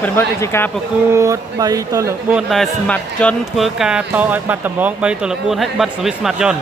เป็นบัตรกิจการประกวดใบตัวเหลืองบุญได้สมัครจนเพื่อการต่อบัตรตำรองใบตัวเหลืองบุญให้บัตรสวิสสมัครจน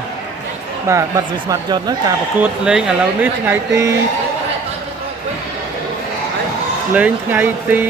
บัตรสวิสสมัครจนนะการประกวดเล่งเรานี่ไงตีเล่งไงตี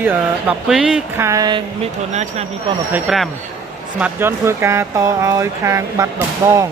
ดับปีคายมิถุนายนปีก่อนไทยพรำสมัครจนเพื่อการต่อเอาคางบัตรดอกบอง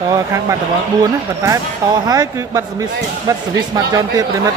ต่อคางบัตรตำรองบุญนะบัตรท้ายต่อให้คือบัตรสวิสสมัครจนเทียบเป็นมัด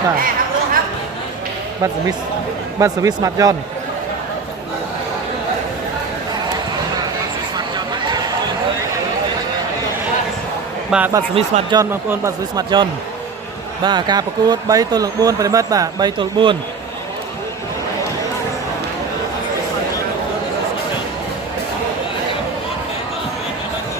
บัตรสวิสสมัครจนบัตรสวิสสมัครจนบางคนบัตรสวิสสมัครจนการประกวดใบตัวหลังบุญเป็นมัดใบตัวบุญ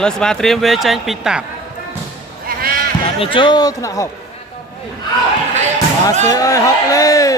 เราสบายเตรียมเวชจังปีตับเมื่อโจ้ขณะหกเสียเอ้ยหกเลย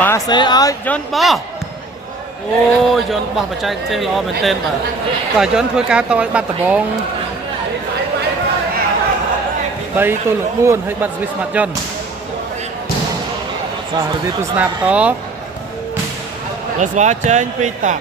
ปาเสียเอ้ยจนบ่โอ้ยยนต์บ้าปัจจัยเจรอเป็นเต้นป่ะยนต์เพื่อการต่อยบัตรตะบองใบตัวหลุดบุญให้บัตรสวิสมัดยนต์เราดีตุสนาปต่อเราสวาเจนปีตัก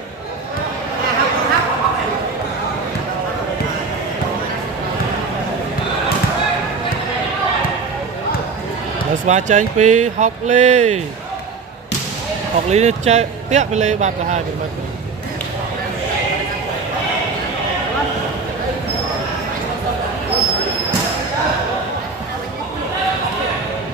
เราสวาเจนปีฮอกลี่ออกลีนี่เจ๊เตี้ยไปเลยบาดละหายเป็นบัด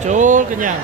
โจลกันยัง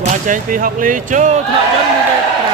สบายใจปีหกลีโจ้ถนัดยันมือเด็ดไกล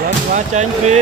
แล้วสบายใจปี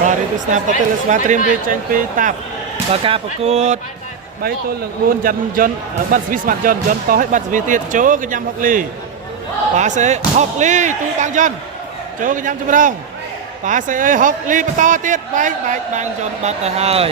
บาริตุสนาปฏิลสบายเตรียมปีใจปีตับประกาศประกวดใบตัวเหลืองบุญยันยนบัตรสวิสมัดยนต่อให้บัตรสวิสเตียโจกันยำฮอกลีปาเซฮอกลีตูบางยนโจกันยำจุบดองปาเซฮอกลีต่อเตียใบบางยนบัตรหาย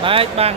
ใบบาง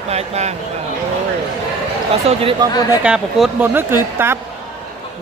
ต่อสู้จีบางคนในการประกวดบนนั่นคือตับ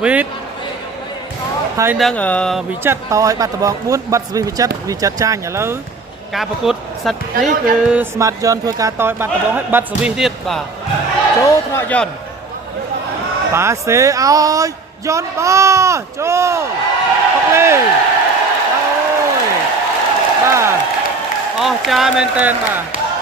วิทไทยดังวิจัดต่อให้บัตรบองบุญบัตรสวิสวิจัดจ้างอย่างแล้วการประกวดสัตว์นี้คือสมาร์ทยนต์เพื่อการต่อยบัตรตะบองให้บัตรสวิสเดียดโจทรยนต์ปาเซเอายนต์โจโอเคจ่าเมนเทน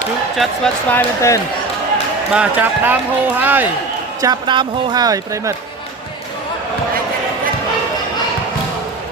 จุดจัดสวัสดิ์เมนเทนจับดามโฮไฮเปรมัด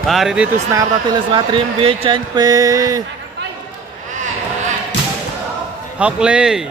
hari itu senar tapi les matrim dia change pe học lê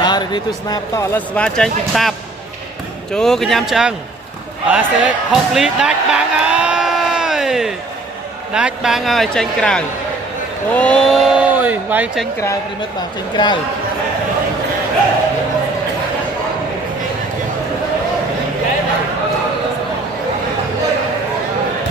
hari itu senar to les va change bị tạp chú cái nhám chăng sẽ học lê đách bang ơi tranh cào ôi vai tranh cào primet bang tranh cào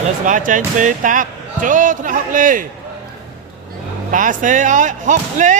let's watch change pe tap chỗ thằng học lê ta sẽ học lê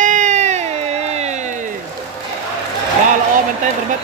và là ôm bên tay phần mất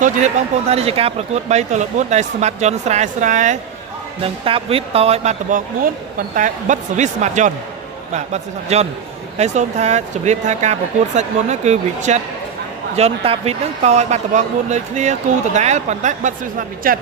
số chỉ bóng phong thay đi cảประกวดใบตัวละบุญได้สมัครยนต์สายหนึ่งตาวิทต่อยบัตรตะบองบุญปันแต่บัตรสวิสสมัครยนต์บัตรสมัครยนต์ไอ้ส้มท่าจุดเรียบท่าการประกวดสักมนนั่นคือวิจัดยนต์ตาวิทนั่งต่อยบัตรตะบองบุญเลยเคลียร์กูตัวได้ปันแต่บัตรสวิสสมัครวิจัด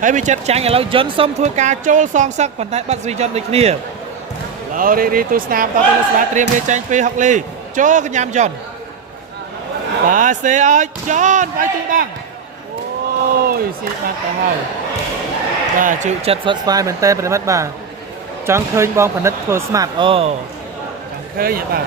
ไ ហើយវាចាត់ចាញ់ឥឡូវយន់សុំធ្វើការចូលសងសឹកប៉ុន្តែបាត់ស្វីយន់ដូចគ្នាឡូរីទូស្នាមតទៅលើស្វាត្រៀមវាចាញ់ពីហុកលីចូលកញ្ញាំយន់បាទសេឲ្យចនវាយទូដាំងអូយស៊ីបាត់ទៅហើយបាទជឿចិត្តផុតស្វាយមែនតើប្រិមិត្តបាទចង់ឃើញបងផលិតធ្វើស្មាតអូចង់ឃើញបាទ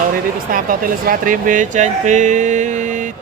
ឡូរីទូស្នាមតទៅលើស្វាត្រៀមវាចាញ់ពី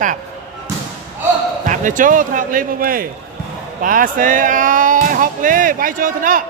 តាប់នេះចូលថ្នាក់លីមួយវេប៉ាសេឲ្យហុកលីវាយចូលថ្នាក់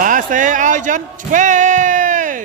ប៉ាសេឲ្យយន់ឆ្វេង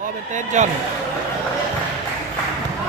អូមែនតើយន់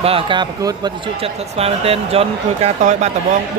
បាទការប្រកួតវិទ្យុចិត្តស្វាយមែនតើយន់ធ្វើការតយបាត់ដបង4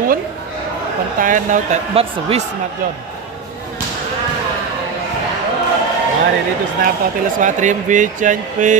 ប៉ុន្តែនៅតែបិទសវិសមកយន់ហើយរីទូស្នាមតទៅលើស្វាត្រៀមវាចេញពី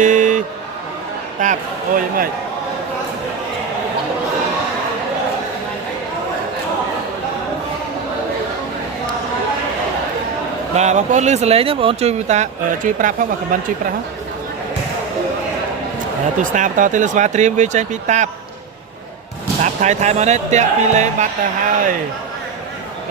តាប់អូយមិនបាទបងប្អូនលឺសលេងបងប្អូនជួយប្រាប់ផងបាទខមមិនជួយប្រាប់ហ្នឹងទូស្នាមតទៅលើស្វាត្រៀមវាចេញពីតាប់ថៃមកនេះតាក់ពីលេបាត់ទៅហើយ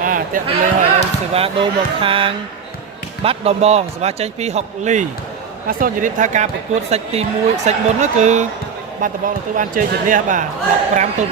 បាទតាក់ពីលេហើយឥឡូវសេវាដូរមកខាងបាត់ដំបងសេវាចេញពីហុកលីបាទសូមជម្រាបថាការប្រកួតសាច់ទី1សាច់មុននោះគឺបាត់ដំបងទទួលបានជ័យជំនះបាទ15ទល់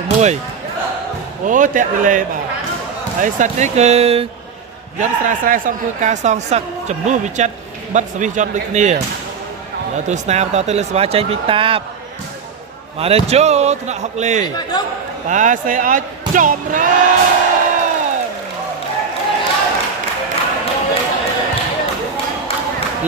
6អូតាក់ពីលេបាទហើយសាច់នេះគឺយន់ស្រាស្រែសុំធ្វើការសងសឹកចំនួនវិចិត្របិទសវិសយន់ដូចគ្នាឥឡូវទូស្នាមតទៅលើស្វាចេញពីតាបមកដល់ចូលថ្នាក់ហុកលីបាទសេឲ្យចំរង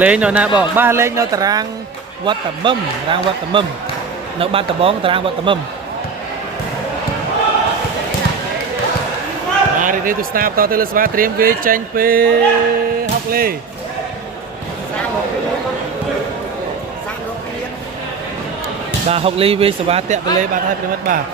លេងនៅណាបងបាទលេងនៅតារាងវត្តមឹមនៅបាត់ដំបងតារាងវត្តមឹមរីទូស្នាមតទៅលើស្វាត្រៀមវាចេញពីហុកលីបាទហុកលីវាស្វាតាក់ទៅលេបាត់ហើយប្រិមិត្តបាទឥ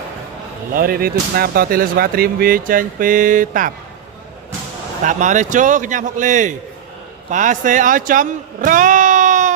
ឡូវរីទូស្នាមតទៅលើស្វាត្រៀមវាចេញពីតាប់មកនេះចូលកញ្ញាំហុកលីបាទសេឲ្យចំរ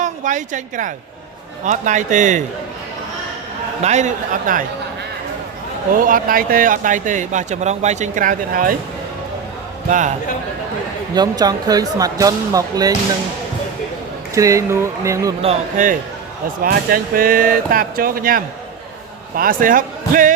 ងវាយចេញក្រៅអត់ដៃទេដៃឬអត់ដៃអូអត់ដៃទេបាទចម្រងវាយចេញក្រៅទៀតហើយបាទខ្ញុំចង់ឃើញស្មាត់យន់មកលេងនឹងជ្រាយនួនាងនួនម្ដងអូខេហើយស្វាចេញពេលតាបចូលកញ្ញាំប៉ាសេហុកលេ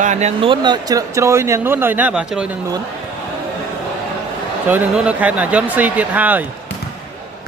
បាទនាងនួននៅជ្រោយនាងនួននៅណាបាទជ្រោយនាងនួននៅខេត្តណាយន់ស៊ីទៀតហើយ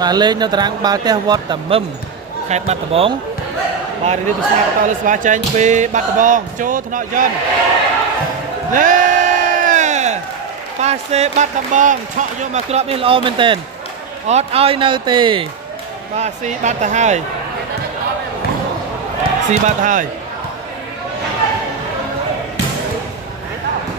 បាទលេងនៅតារាងបាល់ទះវត្តតាមឹមខេត្តបាត់ដំបងបាទរីទូស្នាមតលើស្វាចេញពីបាត់ដំបងចូលថ្នាក់យន់នេះប៉ាសេបាត់ដំបងឆក់យកមកគ្រាប់នេះល្អមែនទែនអត់ឲ្យនៅទេបាទស៊ីបាត់ទៅហើយ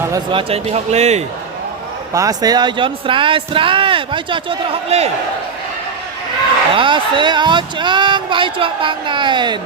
ឥឡូវស្វាចេញពីហុកលីប៉ាសេឲ្យយន់ស្រែវាយចោះចូលត្រង់ហុកលីប៉ាសេឲ្យឆ្អឹងវាយជាប់បាំងណែន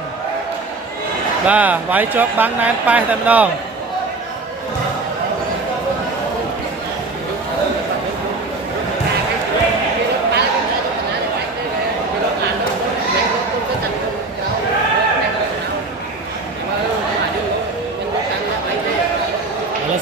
បាទវាយជាប់បាំងណែនប៉ែតែម្ដង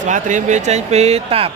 ស្វាត្រៀមវាចេញពីតាប់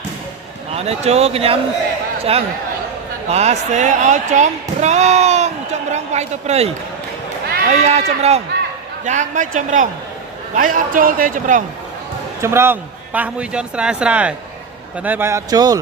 មកនេះចូលកញ្ញាំឆ្អឹងប៉ាសេឲ្យចំរងវាយទៅព្រៃអាយ៉ាចំរងយ៉ាងម៉េចចំរងវាយអត់ចូលទេចំរងប៉ះមួយយន់ស្រែប៉ុន្តែវាយអត់ចូល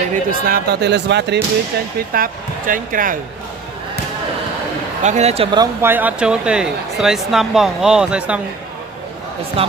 រីទូស្នាមតទៅលើស្វាត្រៀមវាចេញពីតាប់ចេញក្រៅបាទគេថាចម្រុងវាយអត់ចូលទេស្រីស្នំបងអូស្រីស្នំ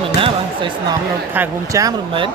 នៅណាបាទស្រីស្នំនៅខេត្តកំពង់ចាមមិនមែន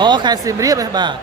អូខេត្តសៀមរាបបាទ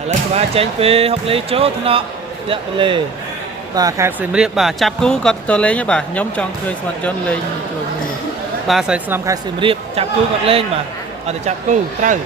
ឥឡូវស្វាចេញពីហុកលីចូលថ្នាក់តាក់ទៅលេបាទខេត្តសៀមរាបបាទចាប់គូគាត់ទៅលេងបាទខ្ញុំចង់ឃើញស្មាត់យន់លេងជួយមួយបាទស្រីស្នំខេត្តសៀមរាបចាប់គូគាត់លេងបាទអត់ទៅចាប់គូត្រូវ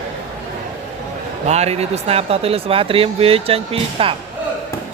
បាទរីទូស្នាមតទៅលើស្វាត្រៀមវាចេញពីតាប់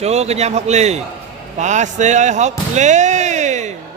ចូលកញ្ញាំហុកលីប៉ាសេឲ្យហុកលី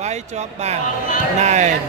វាយជាប់បាំងណែន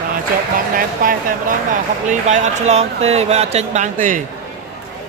បាទជាប់បាំងណែនប៉ែតែម្ដងបាទហុកលីវាយអត់ឆ្លងទេវាយអត់ចេញបាំងទេ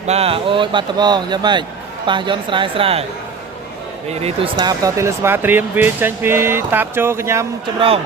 បាទអូយបាត់ដបងយ៉ាងម៉េចប៉ះយន់ស្រែរីទូស្នាបតទៅលើស្វាត្រៀមវាចេញពីតាបចូលកញ្ញាំចម្រុង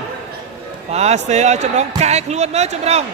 ប៉ាសេឲ្យចម្រុងកែខ្លួនមើលចម្រុង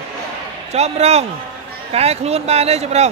កែខ្លួនបានទេចម្រុង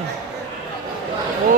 អូ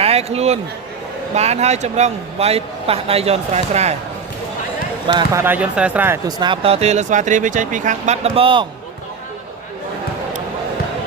កែខ្លួនបានហើយចម្រុងវាយប៉ះដៃយន់ស្រែបាទប៉ះដៃយន់ស្រែទូស្នាបតទៅលើស្វាត្រៀមវាចេញពីខាងបាត់ដំបង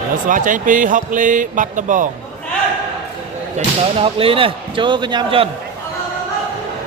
លើស្វាចេញពីហុកលីបាត់ដំបងចេញទៅនៅហុកលីនេះចូលកញ្ញាំយន់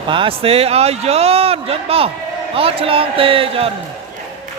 ប៉ាសេឲ្យយន់បោះអត់ឆ្លងទេយន់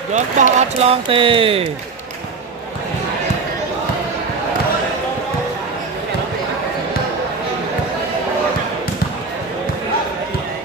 បោះអត់ឆ្លងទេ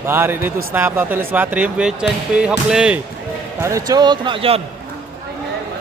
បាទរីទូស្នាបដល់ទៅលើស្វាត្រៀមវាចេញពីហុកលីតើទៅចូលថ្នាក់យន់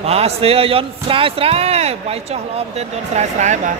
ប៉ាសេឲ្យយន់ស្រែវាយចោះល្អមែនទែនយន់ស្រែបាទ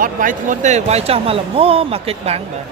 អត់វាយធ្ងន់ទេវាយចោះមកល្មមមកកិច្ចបាំងបាទ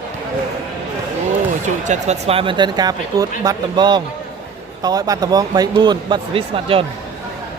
អូជក់ចិត្តស្វិតស្វាយមែនទែនការប្រកួតបាត់ដំបងតឲ្យបាត់ដំបង3-4បាត់សវិសស្មាត់យន់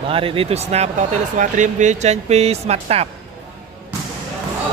បាទរីទូស្នាបន្តទៅលើស្វាត្រៀមវាចេញពីស្មាត់តាប់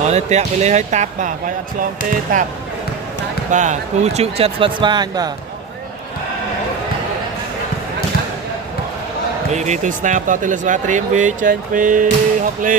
អូនេះតាក់ពីលេឲ្យតាប់បាទវាយអត់ឆ្លងទេតាប់បាទគូជក់ចិត្តស្វិតស្វាញបាទរីទូស្នាបន្តទៅលើស្វាត្រៀមវាចេញពីហុកលី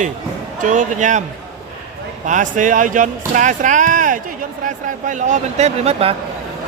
ចូលកញ្ញាំប៉ាសេឲ្យយន់ស្រែចុះយន់ស្រែវាយល្អមែនទេប្រិមិត្តបាទ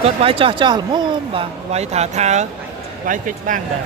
គាត់វាយចោះល្មមបាទវាយថាវាយកិច្ចបាំងបាទ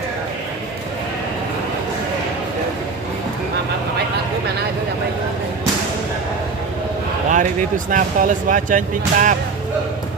បាទរីទូស្នាបតលើស្វាចេញពីតាប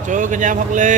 ចូលកញ្ញាំហុកលី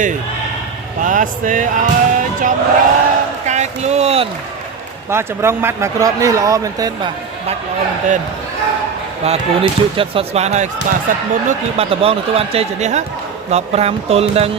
ប៉ាសេឲ្យចម្រងកែខ្លួនបាទចម្រងម៉ាត់មកគ្រាប់នេះល្អមែនទែនបាទបាច់ល្អមែនទែនបាទគូនេះជក់ចិត្តសុតស្វានហើយបាទសិតមុននោះគឺបាត់ដំបងទទួលបានជ័យជំនះ15ទល់នឹង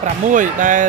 6ដែល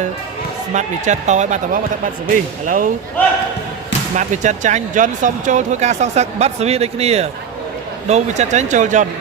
ស្មាត់វិចិត្រតឲ្យបាត់ដំបងមកទឹកបាត់សវីឥឡូវស្មាត់វិចិត្រចាញ់យន់សុំចូលធ្វើការសងសឹកបាត់សវីដូចគ្នាដូរវិចិត្រចាញ់ចូលយន់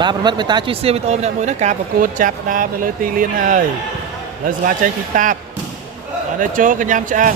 បាទប្រិមិត្តមេតាជួយ share វីដេអូម្នាក់មួយណាការប្រកួតចាប់ដើមនៅលើទីលានហើយលើស្វាចេញពីតាបនៅចូលកញ្ញាំឆ្អឹង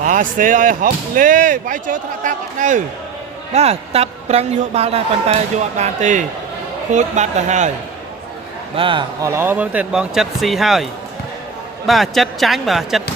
ប៉ាសេឲ្យហុកលីវាយចូលថ្នាក់តាប់អត់នៅបាទតាប់ប្រឹងយកបាល់ដែរប៉ុន្តែយកអត់បានទេខូចបាត់ទៅហើយបាទអរល្អមើលទៅបងចិត្តស៊ីហើយបាទចិត្តចាញ់បាទចិត្ត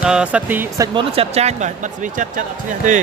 សិចមុនចិត្តចាញ់បាទបាត់ស្វីចិត្តអត់ឈ្នះទេឥ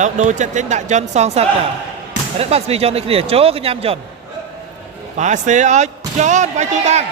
ឡូវដូរចិត្តចេញដាក់យន់សងសឹកបាទរត់បាត់ស្វីយន់ដូចគ្នាចូលកញ្ញាំយន់ប៉ាសេឲ្យយន់វាយទូបាំង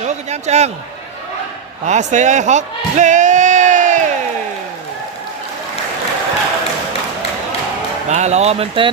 ចូលកញ្ញាំឆ្អឹងប៉ាសេឲ្យហុកលីបាទល្អមែនទែន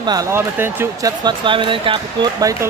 ជក់ចិត្តស្វាត់ស្វាយមែនទែនការប្រកួត3-4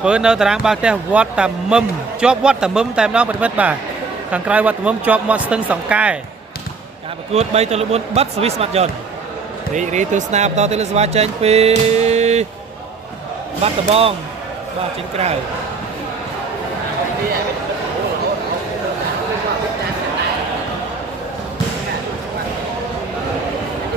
ធ្វើនៅតារាងបាល់ផ្ទះវត្តតាមឹមជាប់វត្តតាមឹមតែម្ដងប្រិមិត្តបាទខាងក្រៅវត្តតាមឹមជាប់មាត់ស្ទឹងសង្កែការប្រកួត3-4បាត់សវិសស្មាត់យន់រីទូស្នាបន្តទៅលើស្វាចេញពីបាត់ដំបងបាទចេញក្រៅ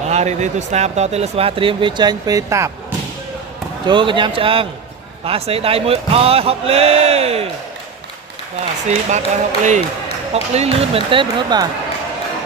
បាទរីទូស្នាបន្តទៅលើស្វាត្រៀមវាចេញពីតាប់ចូលកញ្ញាំឆ្អឹងប៉ាសេដៃមួយឲ្យហុកលីបាទស៊ីបាត់ឲ្យហុកលីលឿនមែនទែនបងបាទ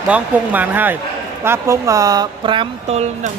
បងពងប៉ុន្មានហើយបាទពង5ទល់នឹង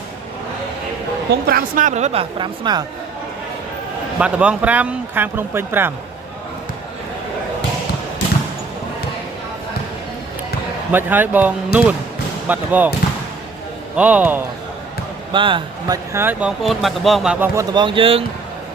ពង5ស្មើបងបាទ5ស្មើបាត់ដំបង5ខាងភ្នំពេញ5មិនហើយបងនួនបាត់ដំបងអូបាទមិនហើយបងប្អូនបាត់ដំបងបាទបងប្អូនដំបងយើង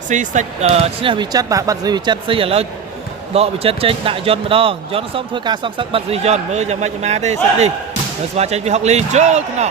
ស៊ីសាច់ឈ្នះវិចិត្របាទបាត់វិចិត្រស៊ីឥឡូវដកវិចិត្រចេញដាក់យន់ម្ដងយន់សុំធ្វើការសងសឹកបាត់វិយន់មើលយ៉ាងម៉េចមកទេសិតនេះនៅស្វាចេញពីហុកលីចូលខ្នោះ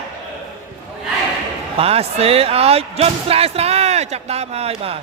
ប៉ាសេឲ្យយន់ស្រែចាប់ដើមហើយបាទ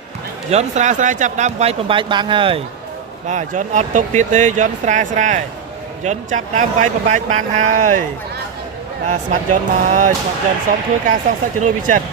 យន់ស្រែចាប់ដើមវាយបំបែកបាំងហើយបាទយន់អត់ទុកទៀតទេយន់ស្រែយន់ចាប់ដើមវាយបំបែកបាំងហើយបាទស្មាត់យន់មកហើយស្មាត់យន់សុំធ្វើការសងសឹកជំនួយវិចិត្រ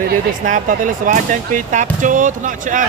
រីទូស្នាបតទៅលើស្វាចេញពីតាប់ចូលថ្នាក់ឆ្អឹង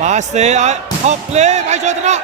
ប៉ាសេឲ្យហុកលីវាយចូលថ្នាក់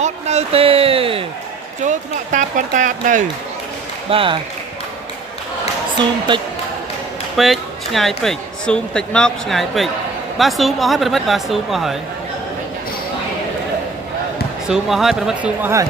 អត់នៅទេចូលថ្នាក់តាប់ប៉ុន្តែអត់នៅបាទស៊ូមតិច ពេកឆ្ងាយពេកស៊ូមតិចមកឆ្ងាយពេកបាទស៊ូមអស់ហើយប្រិមិត្តបាទស៊ូមអស់ហើយស៊ូមអស់ហើយប្រិមិត្តស៊ូមអស់ហើយ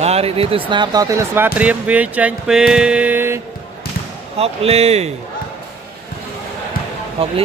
បាទរីករាយទស្សនាបន្តទីលស្វាត្រៀមវាចេញពីហុកលី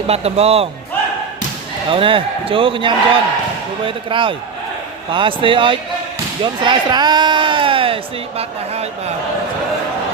បាត់ដំបងเอาណែចូលកញ្ញាំយន់ទៅវេទៅក្រោយប៉ាស្ទេអុចយន់ស្រែស៊ីបាត់ទៅហើយបាទ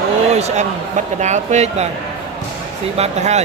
អូយឆ្អឹងបាត់កដាលពេកបាទស៊ីបាត់ទៅហើយ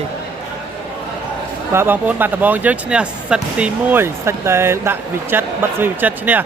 បាទបងប្អូនបាត់ដំបងយើងឈ្នះសិតទី1សិតដែលដាក់វិចិត្របាត់ស្វីវិចិត្រឈ្នះឥ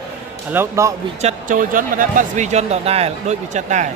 ឡូវដកវិចិត្រចូលយន់មិនដែរបាត់ស្វីយន់ដដែលដូចវិចិត្រដែរ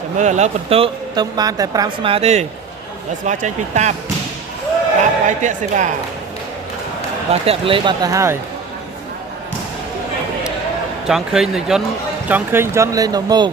ចាំមើលឥឡូវបន្ទុកទៅបានតែ5ស្មើទេឥឡូវស្វាចេញពីតាប់វាយតាក់សេវាបាទតាក់ប្លេបាត់ទៅហើយចង់ឃើញយន់ចង់ឃើញយន់លេងនៅម៉ោង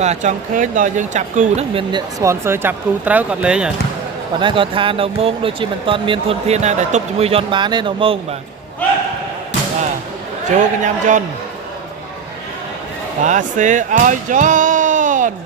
បាទចង់ឃើញដល់យើងចាប់គូហ្នឹងមានអ្នក sponsor ចាប់គូត្រូវគាត់លេងហើយប៉ុន្តែគាត់ថានៅម៉ោងដូចជាមិនទាន់មានធនធានណាដែលទប់ជាមួយយន់បានទេនៅម៉ោងបាទចូលកញ្ញាំយន់បាទសេឲ្យយន់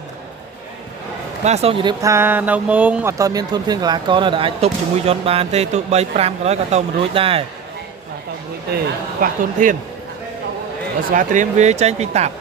បាទសូមជម្រាបថានៅម៉ោងអត់ទាន់មានធនធានកីឡាករណាដែលអាចទប់ជាមួយយន់បានទេទោះបី5ក្រោយក៏ទៅមិនរួចដែរបាទទៅមិនរួចទេខ្វះធនធានបើស្វាត្រៀមវាចេញពីតាប់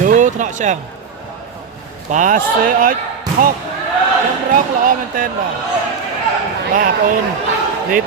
ចូលថ្នាក់ឆ្អឹងបាទសេឲ្យហុកចម្រងល្អមែនទែនបាទបងប្អូននេះ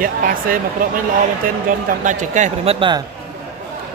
ញាក់ប៉ាសេមកគ្រាប់នេះល្អមែនទែនយន់ចង់ដាច់ចកេះប្រិមិត្តបាទ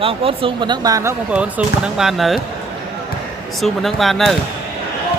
បងប្អូនស៊ូមប៉ុណ្ណឹងបានទៅបងប្អូនស៊ូមប៉ុណ្ណឹងបាននៅស៊ូមប៉ុណ្ណឹងបាននៅ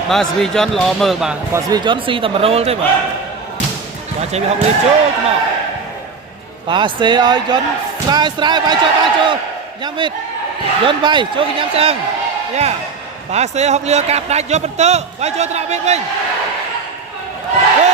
បាទស្វីយន់ល្អមើលបាទបើស្វីយន់ស៊ីតែ1រ៉ូលទេបាទចេញពីហុកលីចូលថ្នាក់ប៉ាសេឲ្យយន់ស្រែវាយចូលបានចូលញ៉ាំវិតយន់វាយចូលញ៉ាំឆ្អឹងយ៉ាប៉ាសេហុកលីកាប់ដាច់យកបន្ទើវាយចូលថ្នាក់វិតវិញអូ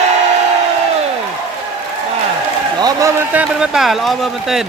បាទល្អមើលមែនទែនប្រិមិត្តបាទល្អមើលមែនទែន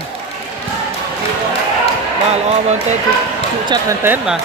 បាទល្អមើលមែនទែនជក់ចិត្តមែនទែនបាទ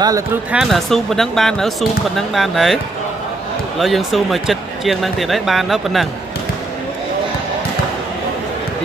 បាទលោកគ្រូថាស៊ូមប៉ុណ្ណឹងបាននៅស៊ូមប៉ុណ្ណឹងបានហើយឥឡូវយើងស៊ូមមកចិត្តជាងនឹងទៀតហើយបាននៅប៉ុណ្ណឹង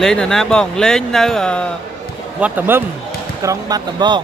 លេងនៅណាបងលេងនៅវត្តមឹមក្រុងបាត់ដំបង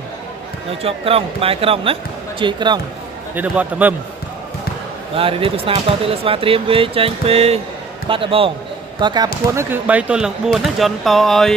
នៅជាប់ក្រុងក្បែរក្រុងណាជ័យក្រុងនៅវត្តមឹមបាទរីករាយទស្សនាបន្តទៅលើស្វាត្រៀមវាចេញពីបាត់ដំបងតើការប្រកួតនេះគឺ3ទល់នឹង4ណាយន់តឲ្យ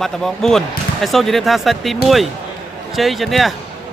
បាត់ដំបង4ហើយសូមជម្រាបថាសេតទី1ជ័យជំនះ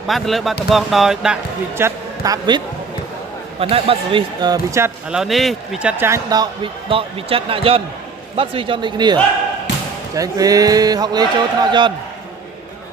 បានទៅលើបាត់ដំបងដោយដាក់វិចិត្រតាប់វិតប៉ុន្តែបាត់ស្វីវិចិត្រឥឡូវនេះវិចិត្រចាញ់ដកវិចិត្រដាក់យន់បាត់ស្វីយន់ដូចគ្នាចេញពីហុកលីចូលថ្នាក់យន់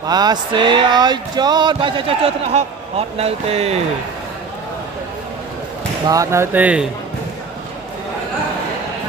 បាទសេឲ្យយន់បាទចូលថ្នាក់ហុកអត់នៅទេបាទនៅទេ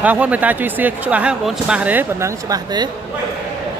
បងប្អូនមេត្តាជួយសៀច្បាស់ហើយបងប្អូនច្បាស់ទេប៉ុណ្ណឹងច្បាស់ទេ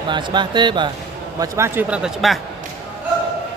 បាទច្បាស់ទេបាទបើច្បាស់ជួយប្រាប់តែច្បាស់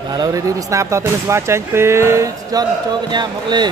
បាទឥឡូវរីករាយស្នាប់តទៅលើស្វាចេញពីយន់ចូលកញ្ញាហុកលី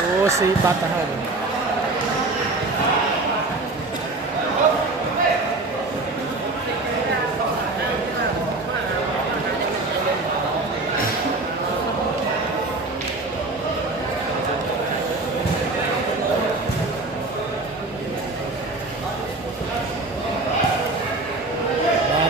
អូស៊ីបាត់ទៅហើយ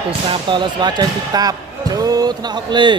ទស្សនាបន្តលើស្វាចេញពីតាប់ចូលថ្នាក់ហុកលី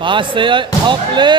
ប៉ាសេឲ្យហុកលី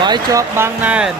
វាយជាប់បាំងណែន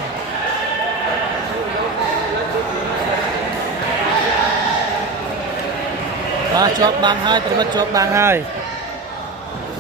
បាទជាប់បាំងហើយប្រមិតជាប់បាំងហើយ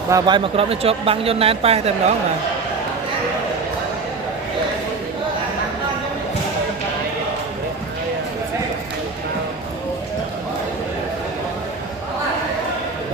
បាទវាយមកគ្រាប់នេះជាប់បាំងយន់ណែនប៉ែតែម្ដងបាទ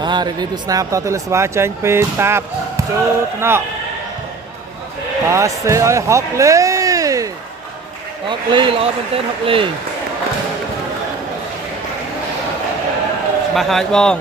បាទរីករាយទស្សនាបន្តទៅលើស្វាចេញពីតាប់ចូលថ្នាក់ប៉ាសេឲ្យហុកលីល្អមែនទែនហុកលីច្បាស់ហើយបង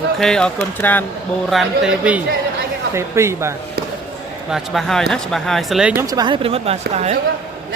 អូខេអរគុណច្រើនបូរ៉ាន់ទេ2បាទច្បាស់ហើយណាច្បាស់ហើយសលេងខ្ញុំច្បាស់ហើយប្រិមិត្តបាទច្បាស់ហើយ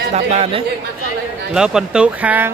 ស្ដាប់បានទេលើបន្ទុកខាង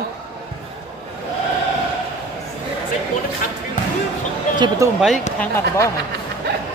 ជាបន្ទុក8ខាងបាត់ដំបង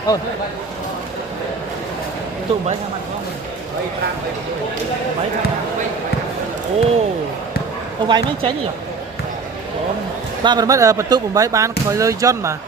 អូទូ3ខាងបានបង3 5 3ខាងអូវាយមិនចេញទេបាទប្រិមិត្តបន្ទុក8បានខ្មោចលើយន្តបាទ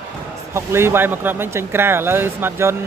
ហុកលីវាយមកគ្រាប់មិញចេញក្រៅឥឡូវស្មាត់យន្ត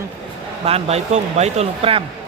បាន8ពង8ទល់នឹង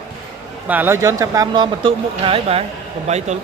5បាទឥឡូវយន្តចាប់ដើមនាំបន្ទុកមុខហើយបាទ8ទល់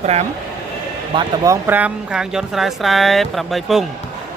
5បាត់ដបង5ខាងយន្តស្រែ8ពងឥ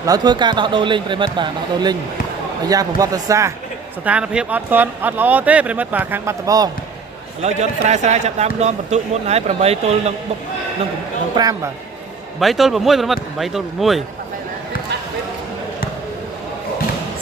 ឡូវធ្វើការដោះដូរលេងប្រិមិត្តបាទដោះដូរលេងអាយ៉ាប្រវត្តិសាស្ត្រស្ថានភាពអត់ល្អទេប្រិមិត្តបាទខាងបាត់ដបងឥឡូវយន្តស្រែចាប់ដើមនាំបន្ទុកមុនហើយ8ទល់នឹង5បាទ8ទល់6ប្រិមិត្ត8ទល់6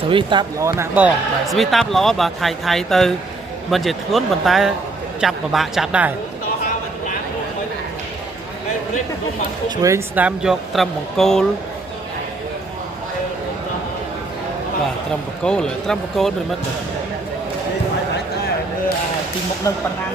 សវីតាប់ល្អណាស់បងបាទសវីតាប់ល្អបាទថៃទៅមិនជាធ្ងន់ប៉ុន្តែចាប់ពិបាកចាប់ដែរឆ្វេងស្ដាំយកត្រឹមបង្គោលបាទត្រឹមបង្គោលប្រិមិត្តទីមុខនឹងប៉ុណ្ណា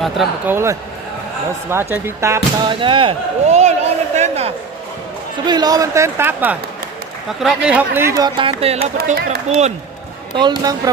បាទត្រឹមបង្គោលហើយแล้วស្វាចេញពីតាបទៅណាអូយល្អមែនទែនបាទស្វីល្អមែនទែនតាប់បាទក្របនេះហុកលីយកបានទេឥឡូវបន្ទុក9ទល់នឹង6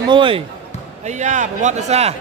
អាយ៉ាប្រវត្តិសាស្ត្រ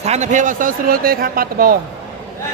ស្ថានភាពអត់សូវស្រួលទេខាងបាត់ដំបង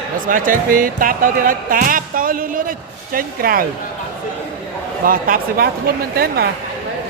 ហើយស្វាចេញពីតាប់ទៅទៀតហើយតាប់ទៅលឿនៗចេញក្រៅបាទតាប់សេវាធ្ងន់មែនទែនបាទ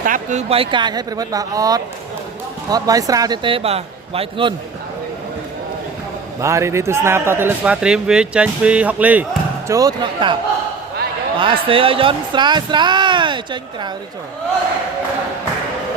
តាប់គឺវាយកាចឲ្យប្រិមិត្តបាទអត់វាយស្រាលទៀតទេបាទវាយធ្ងន់បាទរីទស្សនាតទៅលើស្វាត្រៀមវាចេញពីហុកលីចូលថ្នាក់តាប់បាទសេឲ្យយន្តស្រាយចេញក្រៅឬចូល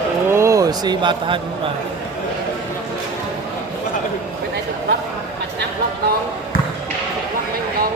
អូស៊ីបាត់ទៅហើយបាទពេលឯងទៅប្រាប់មួយឆ្នាំប្លុកម្ដងមិនម្ដង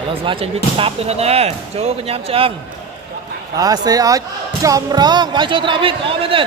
ឥឡូវស្វាចេញពីតាប់ទៅណាចូលកញ្ញាំឆ្អឹងបាទសេឲ្យចំរងវាយចូលថ្នាក់វិទ្យល្អមែនទេ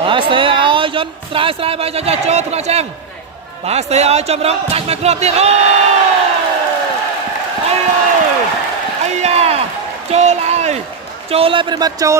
បាទសេឲ្យយន្តស្រាយវាយចូលថ្នាក់ឆ្អឹងបាទសេឲ្យចំរងដាច់មកគ្រាប់ទៀតអូអាយ៉ាចូលហើយប្រិមិត្តចូល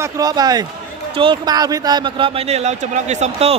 មកគ្រាប់ហើយចូលក្បាលវិទ្យហើយមកគ្រាប់ហើយនេះឥឡូវចម្រងគេសុំទោស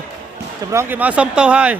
ចម្រងគេមកសុំទោសហើយ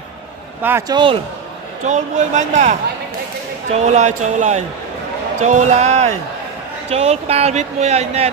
បាទចូលមួយមិញបាទចូលហើយចូលក្បាលវិទ្យមួយហើយណែ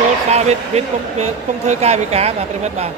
ចូលក្បាលវិទ្យគង់ធ្វើកាយវិការបាទប្រិមិត្តបាទ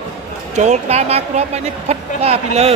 ចូលក្បាលមកគ្រាប់ហើយនេះផិតបាទពីលើ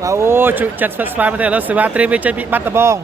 បាទអូជួយចាត់ស្វាមែនទេឥឡូវសេវាត្រៀមវាចេញពីបាត់ដំបង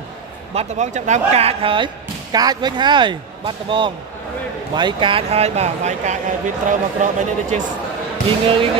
ចាប់ដើមកាចហើយកាចវិញហើយបាត់ដំបងវាយកាចហើយបាទវាយកាចហើយវិទ្យត្រូវមកគ្រាប់ហើយនេះដូចជាងីងើវិទ្យ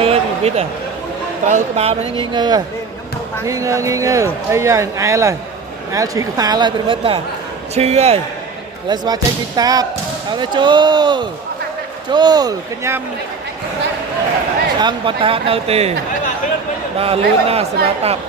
ត្រូវក្បាលវិញងីងើអីយ៉ាងអែលឈឺក្បាលហើយប្រិមិត្តបាទឈឺហើយឥឡូវស្វាចេញពីតាបហើយចូលកញ្ញាំឆ្អឹងបតានៅទេបាទលឿនណាស់ស្វាតាប់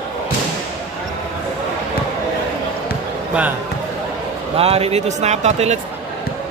បាទរីទស្សនាតទៅលើ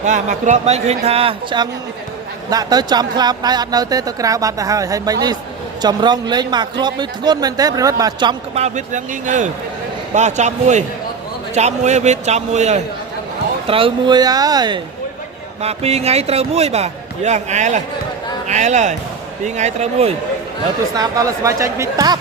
បាទមកគ្រាប់បែងឃើញថាឆ្អឹងដាក់ទៅចំខ្លាប់ដៃអត់នៅទេទៅក្រៅបាត់ទៅហើយមិញនេះចម្រងលេងមកគ្រាប់នេះធ្ងន់មែនទេប្រិមិត្តបាទចំក្បាលវិទ្យរាំងងីងើបាទចំមួយវិទ្យចំមួយហើយត្រូវមួយហើយបាទ2ថ្ងៃត្រូវមួយបាទយ៉ាងអែលហើយ2ថ្ងៃត្រូវមួយហើយទស្សនាដល់ស្វាចាញ់ពីតាប់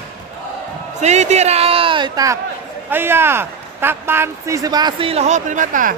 ស៊ីទៀតហើយតាប់អាយ៉ាតាប់បានស៊ីសេវាស៊ីរហូតប្រិមិត្តបាទ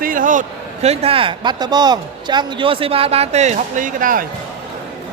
ស៊ីរហូតឃើញថាបាត់ដបងឆ្អឹងយកសេវាបានទេហុកលីក៏ដោយ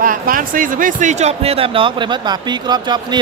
បាទបានស៊ីសេវីស៊ីជាប់គ្នាតែម្ដងប្រិមិត្តបាទ2គ្រាប់ជាប់គ្នា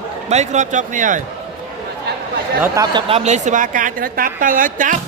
3គ្រាប់ជាប់គ្នាហើយដល់តាប់ចាប់ដើមលេងសេវាកាចទៅតាប់ទៅហើយតាប់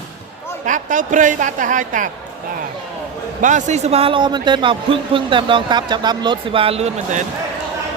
ទៅព្រៃបាត់ទៅហើយតាប់បាទស៊ីសេវាល្អមែនទែនបាទភឹងតែម្ដងតាប់ចាប់ដើមលោតសេវាលឿនមែនទែន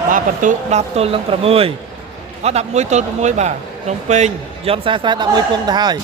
បាទបន្ទុក10ទល់នឹង6អត់11ទល់6បាទភ្នំពេញយន្តស្រែ11ពងទៅហើយ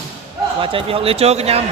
បាទចេញពីហុកលីចូលកញ្ញាំ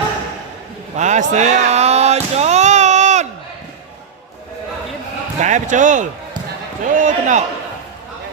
បាទសេឲ្យជន់កែបញ្ចូលថ្នាក់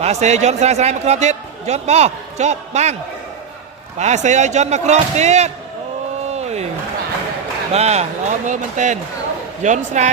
បាទសេយន្តស្រែមកគ្រាប់ទៀតយន្តបោះជាប់បាំងបាទសេឲ្យយន្តមកគ្រាប់ទៀតអូយបាទល្អមើលមែនទែនយន្តស្រែ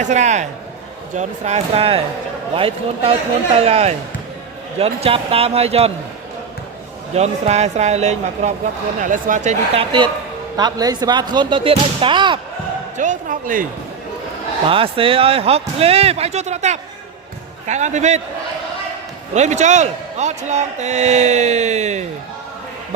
វាយធ្ងន់ទៅហើយយន្តចាប់តាមហើយយន្តស្រែលេងមកគ្រាប់ធ្ងន់ឥឡូវស្វាចេញពីតាប់ទៀតតាប់លេងសេវាធ្ងន់ទៅទៀតហើយតាប់ចូលថ្នាក់ហុកលីបាទសេឲ្យហុកលីវាយចូលថ្នាក់តាប់កែបានពីវិទ្យរុយបញ្ចូលអត់ឆ្លងទេ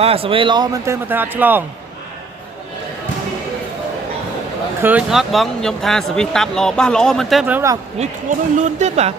បាទសវេល្អមែនទេមកតែអត់ឆ្លង ឃើញអត់បងខ្ញុំថាសវិសតាប់ល្អបាសល្អមែនទេព្រមដល់លួយខ្លួនលឿនទៀតបាទ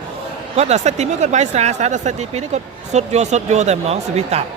គាត់ដល់សិតទី1គាត់វាយស្រាដល់សិតទី2នេះគាត់សុតយកតែម្ដងសវិសតាប់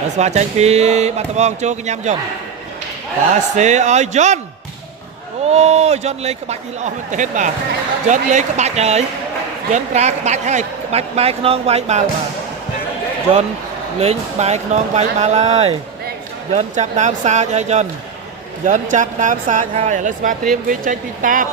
ដល់ស្វាចាញ់ពីបាត់ដំបងចូលកញ្ញាំយន់បាទសេឲ្យយន់អូយន់លេងក្បាច់នេះល្អមែនទេបាទយន់លេងក្បាច់ហើយយន់ប្រើក្បាច់ហើយក្បាច់បែកខ្នងវាយបាល់បាទយន់លេងបែកខ្នងវាយបាល់ហើយយន់ចាប់ដើមសាចហើយយន់ចាប់ដើមសាចហើយឥឡូវស្វាត្រៀមវាចេញពីតាប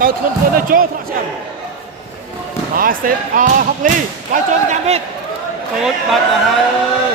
ទៅធ្ងន់ទៅចូលថ្នាក់ឆ្អឹងបាទសេបហុកលីវាយចូលញ៉ាំវិញកូចបាត់ទៅហើយអើយ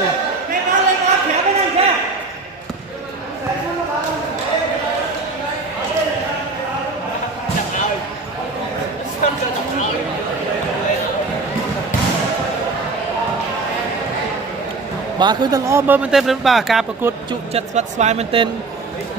បាទគឺទៅល្អមើលមែនទេបាទការប្រកួតជក់ចិត្តស្វិតស្វាយមែនទេ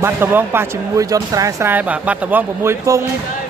បាត់ដំបងប៉ះជាមួយយន្តស្រែបាទបាត់ដំបង6ពង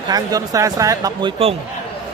ខាងយន្តស្រែ11ពង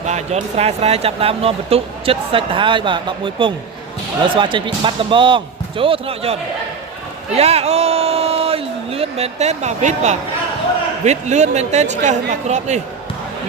បាទយន្តស្រែចាប់ដើមនាំបន្ទុកចិត្តសាច់ទៅហើយបាទ11ពងលើស្វាចេញពីបាត់ដំបងចូលថ្នាក់យន្តយ៉ាអូយលឿនមែនទេបាទវិតលឿនមែនទេឆ្កឹះមកគ្រាប់នេះ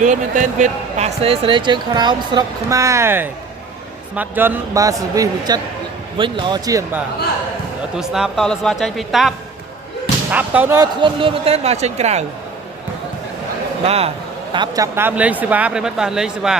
លឿនមែនទេវិតប៉ាសេសេរីជើងក្រោមស្រុកខ្មែរស្មាត់យន្តបាទសវិសវិចិត្រវិញល្អជាងបាទដល់ទូស្នាបតលើស្វាចេញពីតាប់ទៅនោះធ្ងន់លឿនមែនទែនបាទចេញក្រៅបាទតាប់ចាប់ដើមលេងសេវាប្រិមិត្តបាទលេងសេវា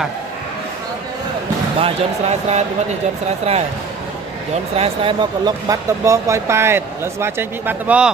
បាទយន្តស្រែប្រិមិត្តនេះយន្តស្រែមកកលុកបាត់ដំបងប៉ោយប៉ែតលើស្វាចេញពីបាត់ដំបង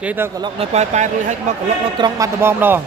គេទៅកលុកនៅប៉ោយប៉ែតរួចហើយមកកលុកនៅក្រុងបាត់ដំបងម្ដង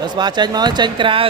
លើស្វាចេញមកចេញក្រៅ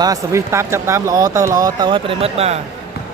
បាទសវិសតាប់ចាប់ដើមល្អទៅហើយប្រិមិត្តបាទ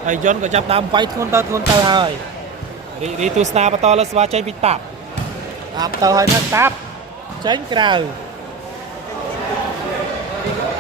ហើយយន្តក៏ចាប់ដើមវាយធ្ងន់ទៅហើយរីទូស្នាបន្តលើស្វាចេញពីតាប់ទៅហើយណាតាប់ចេញក្រៅ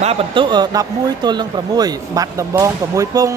បាទបន្ទុក11ទល់នឹង6បាត់ដំបង6ពង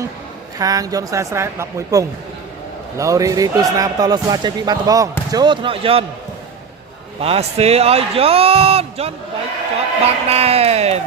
ខាងយន្តស្រែ11ពងឡូរីទូស្នាបន្តលើស្វាចេញពីបាត់ដំបងចូលថ្នាក់យន្តបាទសេឲ្យយន្តវាយជាប់បាំងណែន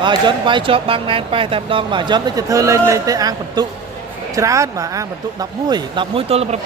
បាទយន្តវាយជាប់បាំងណែនប៉ែតែម្ដងបាទយន្តដូចជាធ្វើលេងទេអាងបន្ទុកច្រើនបាទអាងបន្ទុក11ទល់នឹង7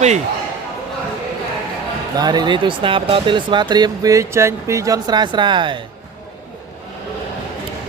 បាទរីទូស្នាបន្តទីលស្វាត្រៀមវាចេញពីយន្តស្រែ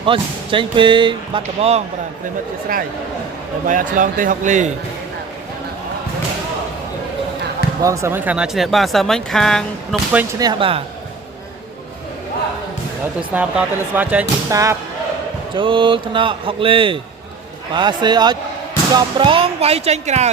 អូចេញពីបាត់ដំបងបាទប្រិមិត្តជាស្រ័យដើម្បីអត់ឆ្លងទេហុកលីបងសាមិញខាងណាឈ្នះបាទសាមិញខាងភ្នំពេញឈ្នះបាទហើយទូស្នាបន្តទីលស្វាចេញពីតាបចូលថ្នាក់ហុកលីបាទសេឲ្យចម្រងវាយចេញក្រៅ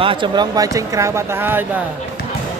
បាទចម្រងវាយចេញក្រៅបាត់ទៅហើយ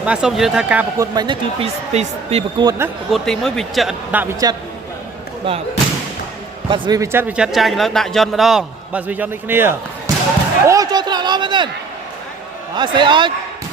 បាទសូមនិយាយថាការប្រកួតមិញនេះគឺពីប្រកួតណាប្រកួតទី1វិចិត្រដាក់វិចិត្របាទបាត់សវិវិចិត្រចាញ់ឥឡូវដាក់យន្តម្ដងបាត់សវិយន្តនេះគ្នាអូចូលថ្នាក់ល្អមែនទេបាទសេឲ្យ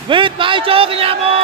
វិតវាយចូលកញ្ញាអូ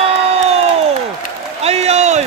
អីអើយ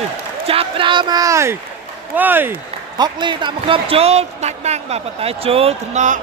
ចាប់ដើមហើយវ៉ៃហុកលីដាក់មកគ្រាប់ចូលដាច់បាំងបាទប៉ុន្តែចូលថ្នាក់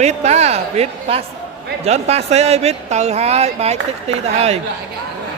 វិតបាទវិតប៉ាសយន្តប៉ាសេឲ្យវិតទៅហើយបែកតិចទីទៅហើយ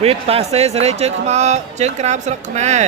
វិតប៉ាសេសេរីជើងខ្មៅជើងក្រោមស្រុកខ្មែរ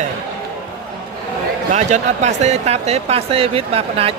បាទយន្តអត់ប៉ាសេឲ្យតាប់ទេប៉ាសេវិតបាទផ្ដាច់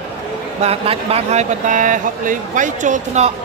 បាទដាច់បាំងហើយប៉ុន្តែហុកលីវាយចូលថ្នាក់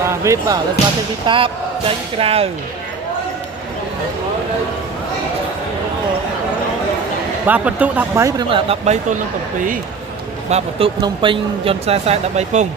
បាទវិតបាទលើស្វាចេញពីតាប់ចេញក្រៅបាទបន្ទុក13ព្រម13ទល់នឹង7បាទបន្ទុកភ្នំពេញយន្តស្រែ13ពង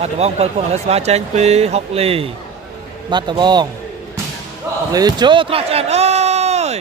បាត់ដំបង7ពងឥឡូវស្វាចេញពីហុកលីបាត់ដំបងហុកលីចូលថ្នាក់ឆ្អិនអូយ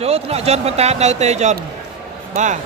ចូលថ្នាក់យន្តប៉ុន្តែនៅទេយន្តបាទ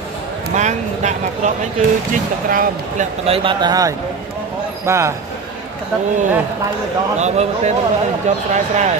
ម៉ាំងដាក់មកគ្រាប់នេះគឺជីកទៅក្រោមធ្លាក់ទៅដីបាត់ទៅហើយបាទអូដល់មើលមែនទេយន្តស្រែ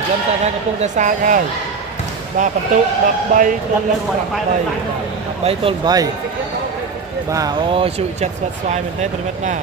យន្តស្រែកំពុងតែសាកហើយបាទបន្ទុក13ទល់នឹង8ទល់8បាទអូជក់ចិត្តស្វិតស្វាយមែនទេប្រិមិត្តណា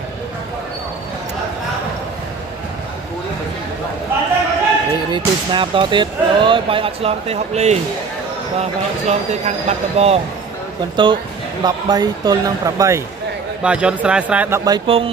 រីទូស្នាបតទៀតអូយបាយអត់ឆ្លងទេហុកលីបាទបាយអត់ឆ្លងទេខាងបាត់ដំបងបន្ទុក13ទល់នឹង8បាទយន្តស្រែ13ពង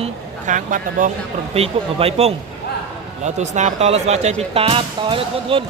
ខាងបាត់ដំបង7ពង8ពងឥឡូវទូស្នាបតលើស្វាចេញពីតាបតឲ្យធ្ងន់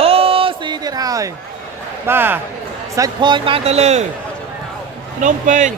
អូស៊ីទៀតហើយបាទសាច់ភ័ញបានទៅលើភ្នំពេញ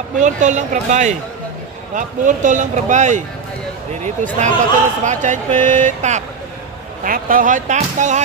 14ទល់នឹង8រីទូស្នាបតលើស្វាចេញពីតាប តាប់ទៅហើ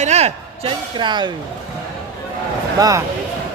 យណាចេញក្រៅបាទ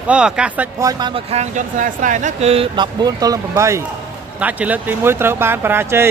បើអាកាសសាច់ point បានមកខាងយន្តស្រែណាគឺ14 ទល់នឹង 8ដាច់ជាលើកទី 1ត្រូវបានបរាជ័យ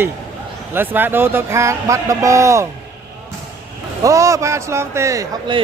លើស្វាដូរទៅខាងបាត់ដំបងអូបាយអត់ឆ្លងទេហុកលី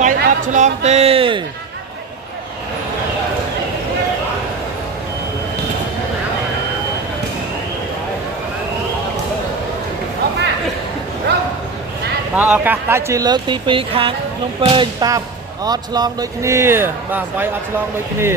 បាយអត់ឆ្លងទេបាទឱកាសដាច់ជាលើកទី 2 ខាងភ្នំពេញតាប់អត់ឆ្លងដូចគ្នាបាទវាយអត់ឆ្លងដូចគ្នា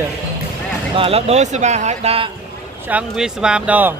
បាទឥឡូវដូចសេវាឲ្យដាក់ឆ្អឹងវាស្វាម្ដង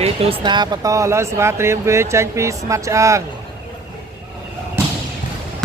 រីទូស្នាបន្តឥឡូវសេវាត្រៀមវាចេញពីស្មាត់ឆ្អឹង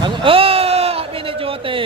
អត់មានអ្នកយកទេ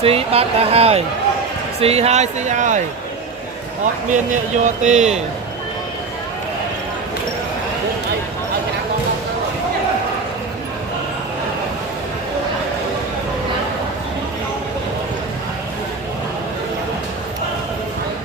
ស៊ីបាត់ទៅហើយស៊ីហើយអត់មានអ្នកយកទេ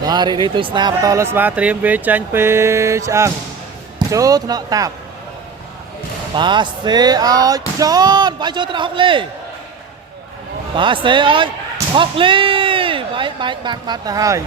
បាទរីទូស្នាបន្តលើស្វាត្រៀមវាចាញ់ពីឆ្អឹងចូលថ្នាក់តាប់ប៉ាសេឲ្យចនវាយចូលថ្នាក់ហុកលីប៉ាសេឲ្យហុកលីវាយបែកបាក់បាត់ទៅហើយ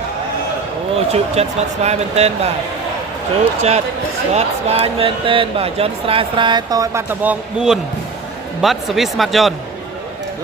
អូជក់ចិត្តស្វាត់ស្វាយមែនទែនបាទជក់ចិត្តស្វាត់ស្វាយមែនទែនបាទយន្តស្រែតឲ្យបាត់ដបង4បាត់សវិស្មាត់យន្ត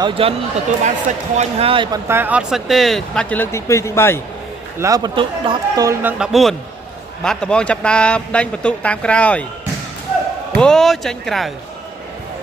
ឡូវយន្តទទួលបានសាច់ខាញ់ហើយប៉ុន្តែអត់សាច់ទេដាច់ជាលើកទី 2 ទី 3ឡើបន្ទុ10 ទល់នឹង 14បាត់ដបងចាប់ដើមដេញបន្ទុតាមក្រោយអូចេញក្រៅ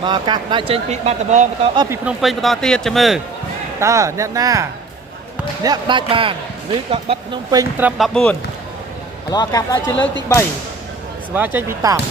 បាទកាសដាច់ចេញពីបាត់ដបងបន្តពីភ្នំពេញបន្តទៀតចាំមើលតើអ្នកណាអ្នកដាច់បានឬក៏បាត់ភ្នំពេញត្រឹម 14ឥឡូវកាសដាច់ជាលើកទី 3ស្វាចេញពីតាប់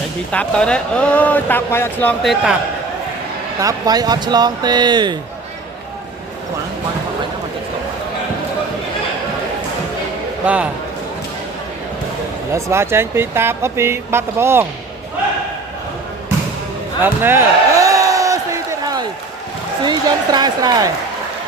ចេញពីតាប់ទៅនេះអើយតាប់វាយអត់ឆ្លងទេតាប់វាយអត់ឆ្លងទេបាទឥឡូវស្វាចេញពីតាប់ពីបាត់ដបងអត់ណែអូស៊ីទៀតហើយស៊ីយន្តស្រែ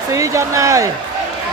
ស៊ីយន្តហើយ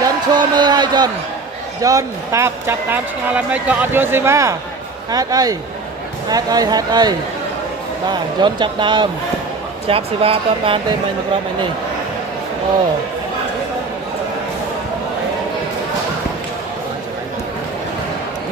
យន្តឈរមើលហើយយន្តតាប់ចាប់តាមឆ្ងល់ហើយមិនក៏អត់យកស៊ីវ៉ាហេតុអីបាទយន្តចាប់ដើមចាប់ស៊ីវ៉ាអត់បានទេមិនមកក្រុមឯនេះអូ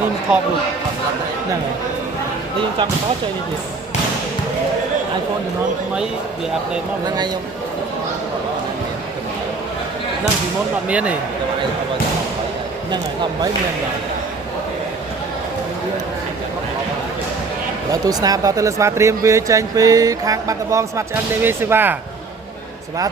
នេះថតរូបហ្នឹងហើយនេះខ្ញុំចាំបន្តចុចនេះទៀត iPhone ជំនាន់ថ្មីវាអាប់ដេតមកហ្នឹងហើយខ្ញុំហ្នឹងពីមុនអត់មានទេហ្នឹងហើយ18មានបាទដល់ទូស្នាបន្តទៅលើស្វាត្រៀមវាចេញពីខាងបាត់ដបងស្មាត់ឆ្អឹងទេវាសេវា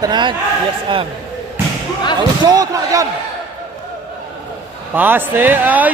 ទៅណាយកស្អឹងអត់ចូលថ្នាក់យន្តប៉ាសេឲ្យ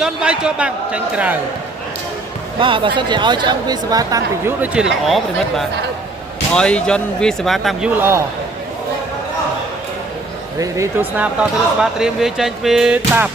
យន្តវាយចូលបាំងចាញ់ក្រៅបាទបើសិនជាឲ្យឆ្អឹងវាសេវាតាំងពីយូរដូចជាល្អប្រិមិត្តបាទឲ្យយន្តវាសេវាតាំងយូរល្អរីទូស្នាបន្តទៅលើសេវាត្រៀមវាចេញពីតាប់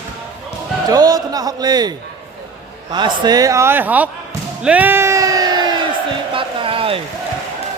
ចូលថ្នាក់ហុកលីប៉ាសេឲ្យហុកលីស៊ីបាត់ទៅហើយ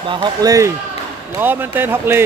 បាទហុកលីល្អមែនទែនហុកលី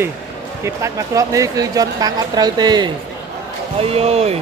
គេផ្ដាច់មកគ្រាប់នេះគឺយន្តបាំងអត់ត្រូវទេអើយអើយ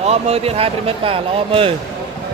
ល្អមើលទៀតហើយប្រិមិត្តបាទល្អមើល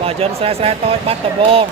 បាទយន្តស្រែតយបាត់ដបង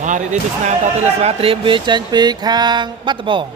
បាទរីទូស្នាមតទៅលើស្វាត្រៀមវាចេញពីខាងបាត់ដបង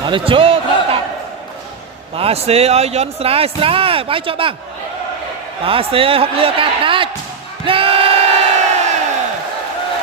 ហើយចូលថ្នាក់តាប់ប៉ាសេឲ្យយន្តស្រែវាយចុះបាំងប៉ាសេឲ្យហុកលីឱកាសដាច់ណែ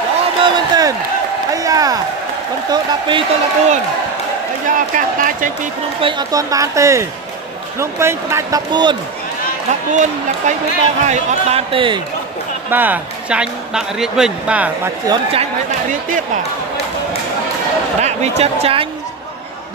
ល្អមើលមែនទែនអាយ៉ាបន្ទុ12 ទល់ 14អាយ៉ាឱកាសដាច់ចេញពីភ្នំពេញអត់ទាន់បានទេភ្នំពេញផ្ដាច់14ដើម្បី4 ដងហើយអត់បានទេបាទចាញ់ដាក់រាជវិញបាទយន្តចាញ់ហើយដាក់រាជទៀតបាទដាក់វិចិត្រចាញ់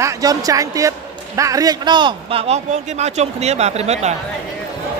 ដាក់យន្តចាញ់ទៀតដាក់រាជម្ដងបាទបងប្អូនគេមកជុំគ្នាបាទប្រិមិត្តបាទ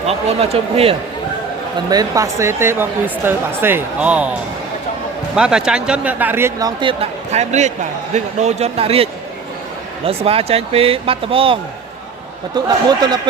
បងប្អូនមកជុំគ្នាមិនមែនប៉ាសេទេបងគឺស្ទើប៉ាសេអូបាទតែចាញ់យន្តមានដាក់រាជម្ដងទៀតដាក់ថែមរាជបាទឬក៏ដូរយន្តដាក់រាជលើស្វាចាញ់ពីបាត់ដបងបន្ទុ14 ទល់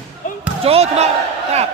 12ចូលថ្នាក់តាប់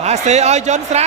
ប៉ាសេឲ្យយន្តស្រែ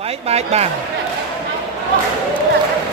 វាយបែកបាំង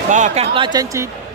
បាទឱកាសផ្ដាច់ចេញ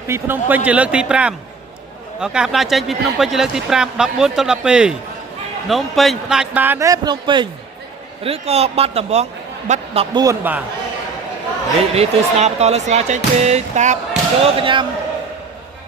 ពីភ្នំពេញជាលើកទី 5ឱកាសផ្ដាច់ចេញពីភ្នំពេញជាលើកទី 5 14 ទល់ 12 นมเป่งដាច់បានទេភ្នំពេញឬក៏បាត់ដំបងបាត់14បាទរីទូស្នាបន្តលើស្វាចេញពីតាប់ចូលកញ្ញាំ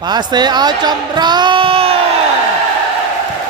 ប៉ាសេឲ្យចម្រោ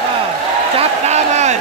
បាទចាប់ដើមហើយ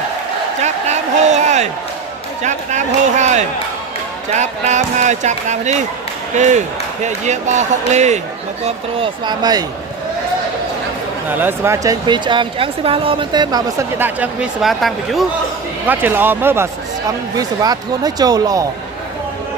ចាប់ដើមហូរហើយចាប់ដើមហូរហើយចាប់ដើមហើយចាប់ដើមនេះគឺភរិយាបោហុកលីមកគ្រប់គ្រងស្វាមីឥឡូវស្វាចេញពីឆ្អឹងស្វាល្អមែនទេបាទបើសិនជាដាក់ឆ្អឹងពីស្វាតាំងពីយូរគាត់ជាល្អមើលបាទឆ្អឹងពីស្វាធ្ងន់ឲ្យចូលល្អ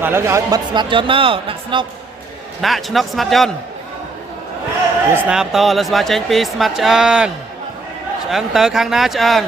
បាទឥឡូវគេឲ្យបិទស្មាត់យន្តមកដាក់ស្នុកដាក់ឆ្នុកស្មាត់យន្តវាស្នាបន្តឥឡូវស្វាចេញពីស្មាត់ឆ្អឹងទៅខាងណាឆ្អឹង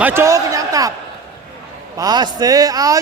មកចូលកញ្ញាំតាប់ប៉ាសេឲ្យ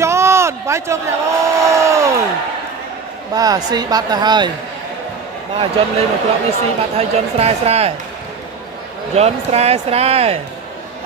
យន្តវាយចូលកញ្ញាំអូយបាទស៊ីបាត់ទៅហើយបាទយន្តលេងមកគ្រាប់នេះស៊ីបាត់ហើយយន្តស្រែ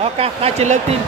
ឱកាសដាច់ជាលើកទី7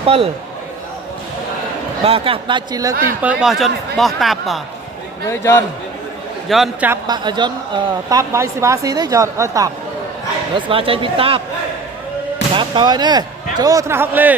បាទឱកាសដាច់ជាលើកទី7របស់យន្តបោះតាប់បាទមើលយន្តចាប់យន្តតាប់វាយស៊ីបាស៊ីទេយន្តឲ្យតាប់លើស្វាចេញពីតាប់តើនេះចូលថ្នាក់ហុកលី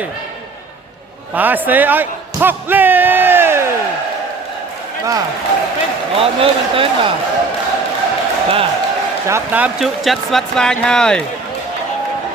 ប៉ាសេឲ្យហុកលីបាទអត់មើលមែនទេបាទចាប់ដើមជក់ចិត្តស្វិតស្វាញហើយ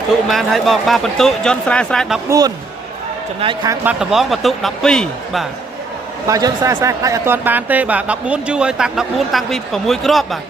ទុម៉ានឲ្យបងបាទបន្ទុយន្តស្រែ14ចំណែកខាងបាត់ដំបងបន្ទុ12បាទយន្តស្រែដាច់អត់ទាន់បានទេបាទ14យូរហើយតាំង14តាំងពី6គ្រាប់បាទ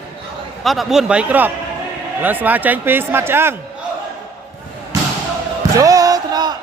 អត់14 8គ្រាប់លើស្វាចេញពីស្មាត់ឆ្អឹងចូលថ្នាក់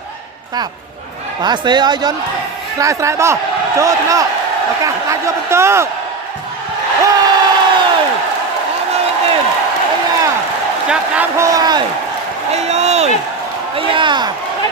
តាប់ប៉ាសេឲ្យយន្តស្រែបោះចូលថ្នាក់ឱកាសដាច់យកបន្ទុអូយអត់មើលទេអាយ៉ាចាប់ដើមហូរហើយអីអើយអាយ៉ា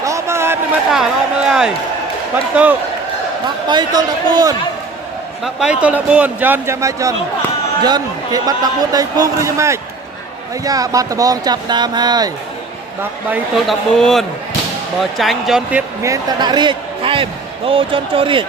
ល្អមើលហើយប្រិមិត្តតាល្អមើលហើយបន្ទុ13ទល់14យន្តចាំម៉េចយន្តគេបាត់14ដៃពុងឬយ៉ាងម៉េចអាយ៉ាបាត់ដបងចាប់ដើមហើយ13ទល់14បើចាញ់យន្តទៀតមានតែដាក់រាជថែមដូរយន្តចូលរាជ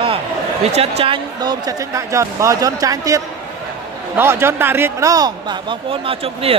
បាទវិចិត្រចាញ់ដូរវិចិត្រចេញដាក់យន្តបើយន្តចាញ់ទៀតដកយន្តដាក់រាជម្ដងបាទបងប្អូនមកជុំគ្នា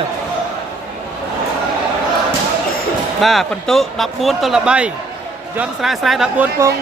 បាទបន្ទុ14ទល់13យន្តស្រែ14ពង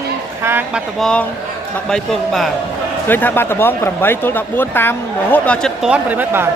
ខាងបាត់ដំបង13ពងបាទឃើញថាបាត់ដំបង8ទល់14តាមរហូតដល់ចិត្តតាន់ប្រិមិត្តបាទ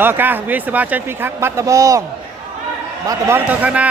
ឡកាសវាយសេវាចេញពីខាងបាត់ដំបងទៅខាងណា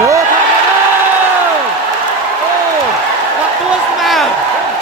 ចូលខាងអូ14ស្មើ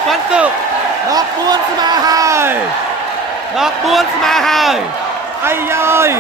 បន្ទុ14ស្មើហើយអីអើយ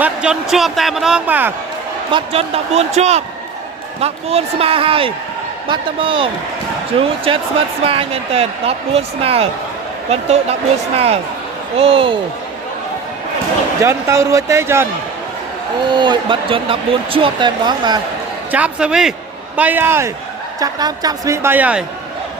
បាត់យន្តជាប់តែម្ដងបាទបាត់យន្ត14ជាប់14ស្មើហើយបាត់ដំបងជូចិត្តស្វិតស្វាញមែនតើ14ស្មើបន្ទុ14ស្មើអូយន្តទៅរួចទេយន្តអូយបាត់យន្ត14ជាប់តែម្ដងបាទចាប់ស្វី3ហើយចាប់ដើមចាប់ស្វី3ហើយ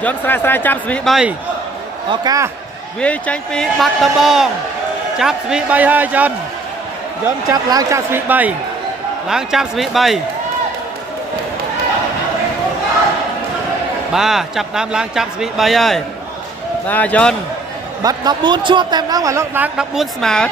យន្តស្រែចាប់ស្វី3ឱកាសវាចេញពីបាត់ដំបងចាប់ស្វី3ហើយយន្តចាប់ឡើងចាប់ស្វី3ឡើងចាប់ស្វី3បាទចាប់ដើមឡើងចាប់ស្វី3ហើយបាទយន្តបាត់14ជាប់តែម្ដងឥឡូវឡើង14ស្មើឥ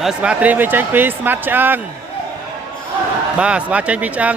ឡូវស្វាត្រៀមវាចេញពីស្មាត់ឆ្អឹងបាទស្វាចេញពីឆ្អឹង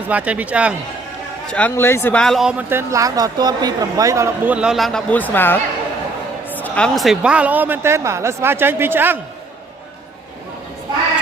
លេងសេវាល្អមែនទែនឡើងដល់ទាន់ពី8ដល់14ឥឡូវឡើង14ស្មើឆ្អឹងសេវាល្អមែនទែនបាទឥឡូវស្វាចេញពីឆ្អឹង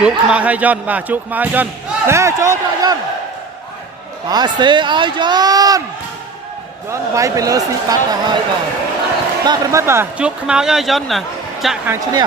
ជួបខ្មៅឲ្យយន្តបាទជួបខ្មៅឲ្យយន្តតែចូលប្រាក់យន្តប៉ាសេឲ្យយន្តវាយទៅលើស៊ីបាត់ទៅហើយបាទប្រិមិត្តបាទជួបខ្មៅឲ្យយន្តណាចាក់ខាងឈ្នះ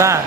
បាទ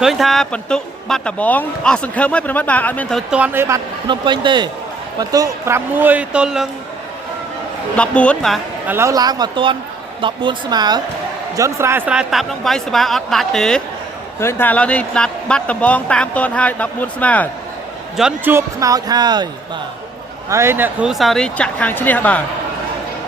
ឃើញថាបន្ទុបាត់ដំបងអស់សង្ឃឹមហើយប្រិមិត្តបាទអត់មានត្រូវតន់អីបាត់ភ្នំពេញទេបន្ទុ6ទល់នឹង14បាទឥឡូវឡើងមកតន់14ស្មើយន្តស្រែតាប់នឹងវាយស្មើអត់ដាច់ទេឃើញថាឥឡូវនេះដាច់បាត់ដំបងតាមតន់ហើយ14ស្មើយន្តជួបខ្មោចហើយបាទហើយអ្នកគ្រូសារីចាក់ខាងឈ្នះបាទ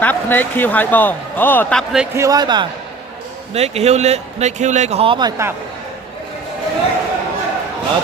តាប់ភ្នែកខៀវហើយបងអូតាប់ភ្នែកខៀវហើយបាទភ្នែកខៀវលេក្រហមហើយតាប់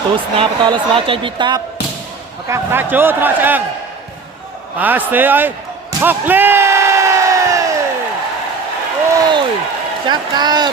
ទូស្នាបន្តលើស្វាចេញពីតាប់ឱកាសដាក់ចូលថ្នាក់ឆ្អឹងប៉ាសេឲ្យហុកលីអូយចាប់ដើម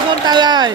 ធ្ងន់ទៅហើយ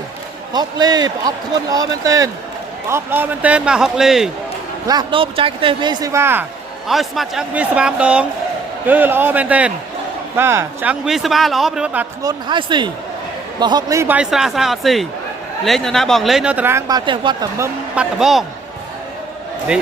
ហុកលីប្រអប់ធ្ងន់ល្អមែនទែនបាទហុកលី ផ្លាស់ប្ដូរបច្ចេកទេសវាយសេវាឲ្យស្មាត់ឆ្អឹងវាយសេវាម្ដងគឺល្អមែនទែនបាទឆ្អឹងវាយសេវាល្អប្រិមត្តបាទធ្ងន់ហើយស៊ីបើហុកលីវាយស្រាស្រាអត់ស៊ីលេងនៅណាបងលេងនៅតារាងបាល់ទះវត្តតមឹមបាត់ដំបង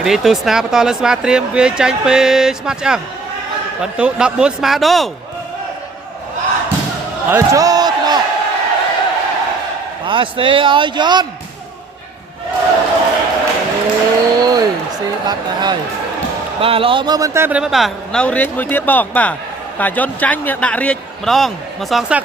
រីទូស្នាបន្តលើស្វាត្រៀមវាយចាញ់ពេលស្មាត់ឆ្អឹងបន្ទុ14ស្មាដូហើយចូលថ្នាក់បាសទេឲ្យយន់អូយស៊ីបាត់ទៅហើយបាទល្អមើលមែនតើប្រិមត្តបាទនៅរាជមួយទៀតបងបាទយន់ចាញ់មានដាក់រាជម្ដងមកសងសឹក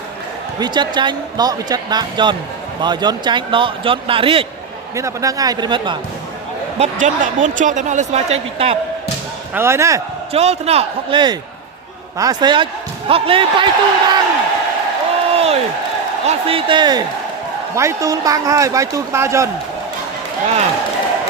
វិចិត្រចាញ់ដកវិចិត្រដាក់យន់បើយន់ចាញ់ដកយន់ដាក់រាជមានតែប៉ុណ្្នឹងឯងប្រិមត្តបាទបិទយន់ដាក់4ជាប់តែមកលើស្វាចាញ់ពីតាប់ហើយណាចូលថ្នាក់ហុកលេបាសទេឲ្យហុកលេបៃទូលបាំងអូយអត់ស៊ីទេបៃទូលបាំងហើយបៃទូលក្បាលយន់បាទ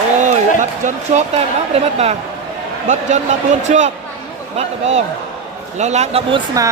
អូយបិទយន់ជាប់តែម្ដងប្រិមត្តបាទបិទយន់14ជាប់បាត់ដបងលើឡើង14ស្មើ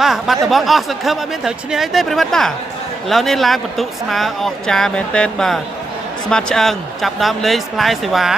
បាទបាត់ដបងអស់សង្ឃឹមអត់មានត្រូវឈ្នះអីទេប្រិមត្តបាទឥឡូវនេះឡើងបន្ទុកស្មើអស់ចាមែនទែនបាទស្មាត់ឆ្អឹងចាប់ដើមលេងផ្លែសេវា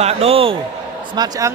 បាទដូស្មាត់ឆ្អឹង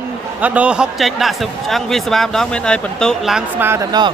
ដូហុកចេញដាក់ឆ្អឹងវាសេវាម្ដងមានអីបន្ទុកឡើងស្មើតែម្ដង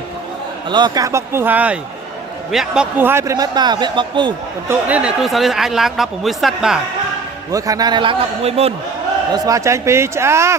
ឥឡូវឱកាសបុកពុះហើយវគ្គបុកពុះហើយប្រិមត្តបាទវគ្គបុកពុះបន្ទុកនេះអ្នកគ្រូសាលីអាចឡើង16សិតបាទព្រោះខាងណាឡើង16មុនលើស្វាចាញ់ពីឆ្អឹង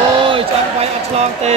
អូយឆ្អឹងវាយអត់ឆ្លងទេ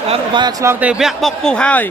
ឆ្អឹងវាយអត់ឆ្លងទេវគ្គបុកពុះហើយ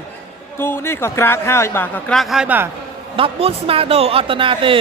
គូនេះក៏ក្រាកហើយបាទក៏ក្រាកហើយបាទ14ស្មើដូអត់តាណាទេ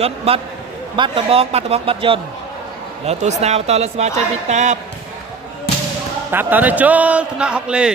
យន្តបាត់ដបងបាត់យន្តលើទូស្នាបន្តលើស្វាចេញពីតាប់តទៅចូលថ្នាក់ហុកលី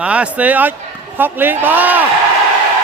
បាទសេអុចហុកលីបង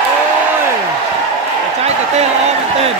អូយបច្ចេកទេសល្អមែនទែន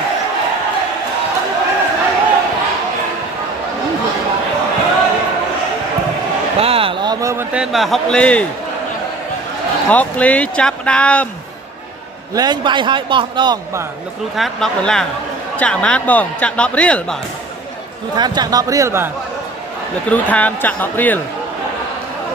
បាទល្អមើលមែនទែនបាទហុកលីចាប់ដើមលេងវាយឲ្យបោះម្ដងបាទលោកគ្រូថា$10ចាក់អាម៉ានបងចាក់10រៀលបាទគ្រូថាចាក់10រៀលបាទលោកគ្រូថាចាក់10រៀល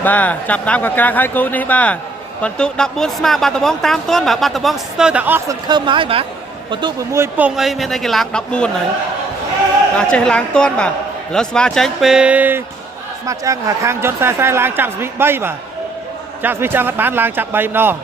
បាទចាប់ដើមក៏ក្រាកឲ្យគូនេះបាទបន្ទុក14ស្មើបាត់ដបងតាមទាន់បាទបាត់ដបងស្ទើរតែអស់សង្ឃឹមហើយបាទបន្ទុក6ពងអីមានអីគេឡើង14ហើយបាទចេះឡើងទាន់បាទឥឡូវស្វាចេញពេលស្មាត់ឆ្អឹងខាងយន្តខ្សែឡើងចាប់ស្វី3បាទចាប់ស្វីឆ្អឹងអត់បានឡើងចាប់3ម្ដង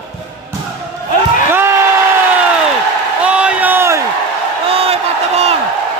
អូយបាត់ដបង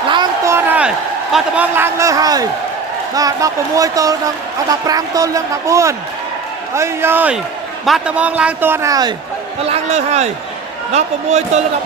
ឡើងទាន់ហើយបាត់ដបងឡើងលើហើយបាទ16ទល់នឹង15ទល់នឹង14អីយោយបាត់ដបងឡើងទាន់ហើយទៅឡើងលើហើយ16ទល់នឹង14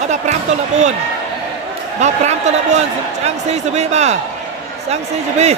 15ទល់នឹង14 15ទល់នឹង14ឆ្អឹងស៊ីសវីបាទឆ្អឹងស៊ីសវី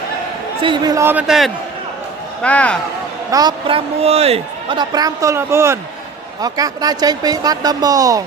ល្អមែនទែនបាទ15ទល់នឹង14ឱកាសផ្ដាច់ចេញពីបាត់ដំបង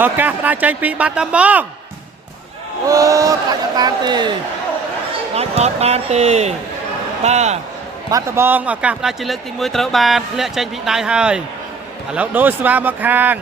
ឱកាសផ្ដាច់ចេញពីបាត់ដំបងអូដាច់អត់បានទេបាទបាត់ដំបងឱកាសផ្ដាច់ជាលើកទី1ត្រូវបានធ្លាក់ចេញពីដៃហើយឥឡូវដូរស្វាមកខាង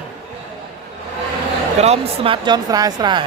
ក្រុមស្មាត់យន្តស្រែ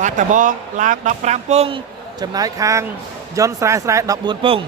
បាត់ដំបងឡើង15ពងចំណែកខាងយន្តស្រែ14ពង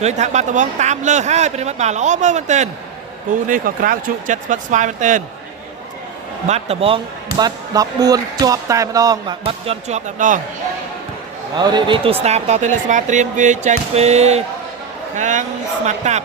ឃើញថាបាត់ដំបងតាមលើហើយប្រិមត្តបាទល្អមើលមែនទែនគូនេះក៏ក្រៅជក់ចិត្តស្វិតស្វាយមែនទែនបាត់ដបងបាត់14ជាប់តែម្ដងបាទបាត់យន់ជាប់តែម្ដងហើយរីទូស្នាបន្តទៅលើស្វាត្រៀមវាចេញពីខាងស្មាត់តាប់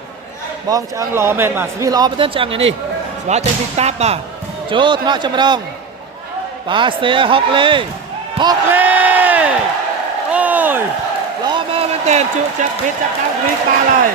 បងឆ្អឹងល្អមែនបាទស្វីល្អមែនទែនឆ្អឹងនេះស្វាចេញពីតាប់បាទចូលថ្នាក់ចម្រងបាទសេហុកលេអូយល្អមែនទែនជក់ចិត្តវិតចាប់ដើមកវីក្បាលហើយ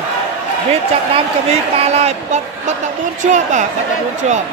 វិតចាប់ដើមកវីក្បាលហើយបាត់14ជាប់បាទបាត់14ជាប់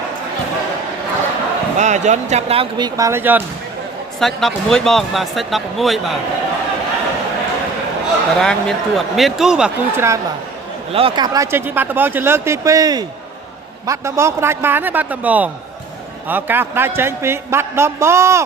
បាទយន់ចាប់ដើមកវីក្បាលហើយយន់សាច់16បងបាទសាច់16បាទតារាងមានគូអត់មានគូបាទគូច្រើនបាទឥឡូវឱកាសផ្ដាច់ចេញពីបាត់ដំបងជាលើកទី2បាត់ដំបងផ្ដាច់បានទេបាត់ដំបងឱកាសផ្ដាច់ចេញពីបាត់ដំបង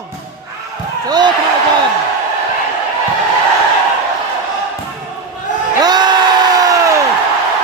ចូលថ្នាក់យន់អូ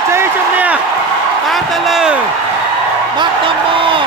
ជ័យជំនះបានទៅលើបាត់ដំបង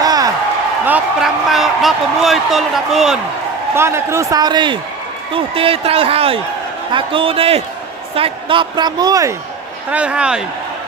បាទ16ទល់14បានតែគ្រូសារីទស្សទាយត្រូវហើយថាគូនេះសាច់16ត្រូវហើយ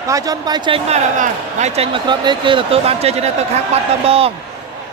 បាទយន្តបាយចេញមកបាទបាយចេញមកគ្រាប់នេះគឺទទួលបានជ័យជំនះទៅខាងបាត់ដំបង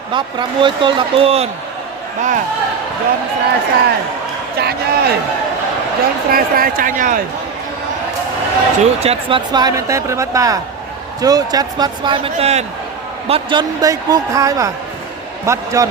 16ទល់14 ba John sai sai chanh ơi John sai chanh ơi chú chặt bắt sai men tên mất ba chú chặt bắt sai men tên bắt John đây buông thai mà bắt John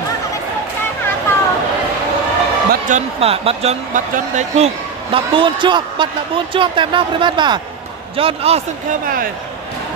bắt John đây buông đập buôn chuột bắt đập buôn chuột tem nó mất ba John Austin khơi mày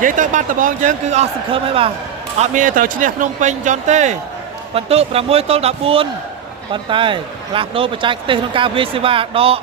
vậy tới bắt tờ bóng dân cứ Austin khơi mày ba ở mi tới trên này Phnom Penh John tê bắn tụ pra môi tôi đập buôn bắn tay lạc đô phải trái tê trong cao Visiva đọ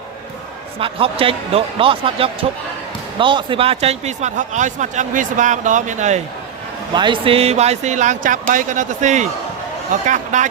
smart hop tranh độ đọ smart dọc chụp đọ Siva tranh pi smart hop oi smart ăn Visiva đó miền này bài si lang chạp bay cái nợ si ở các đại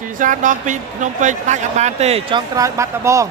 chỉ ra non pi Phnom Penh đại ở bàn tê trong cái bắt tờ bóng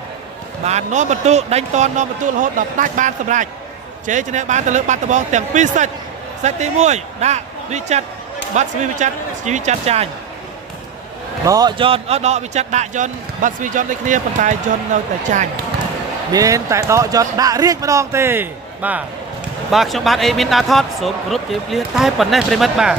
bàn nó bắn tụ đánh ton nó bắn tụ hốt đập đại bàn sầm rạch chế cho nên bàn tờ lực bắt tờ bóng tiếng pi sạch tí mùi đã vi chặt bắt vi chặt chanh đọ John ở đọ vi chặt đại John bắt vi John đây kia phần tay John đâu tại chanh bên tại đọ John đã riết mà đong tê bà trong bàn ấy mình đã thoát xuống group chỉ liên tay phần này phải mất bà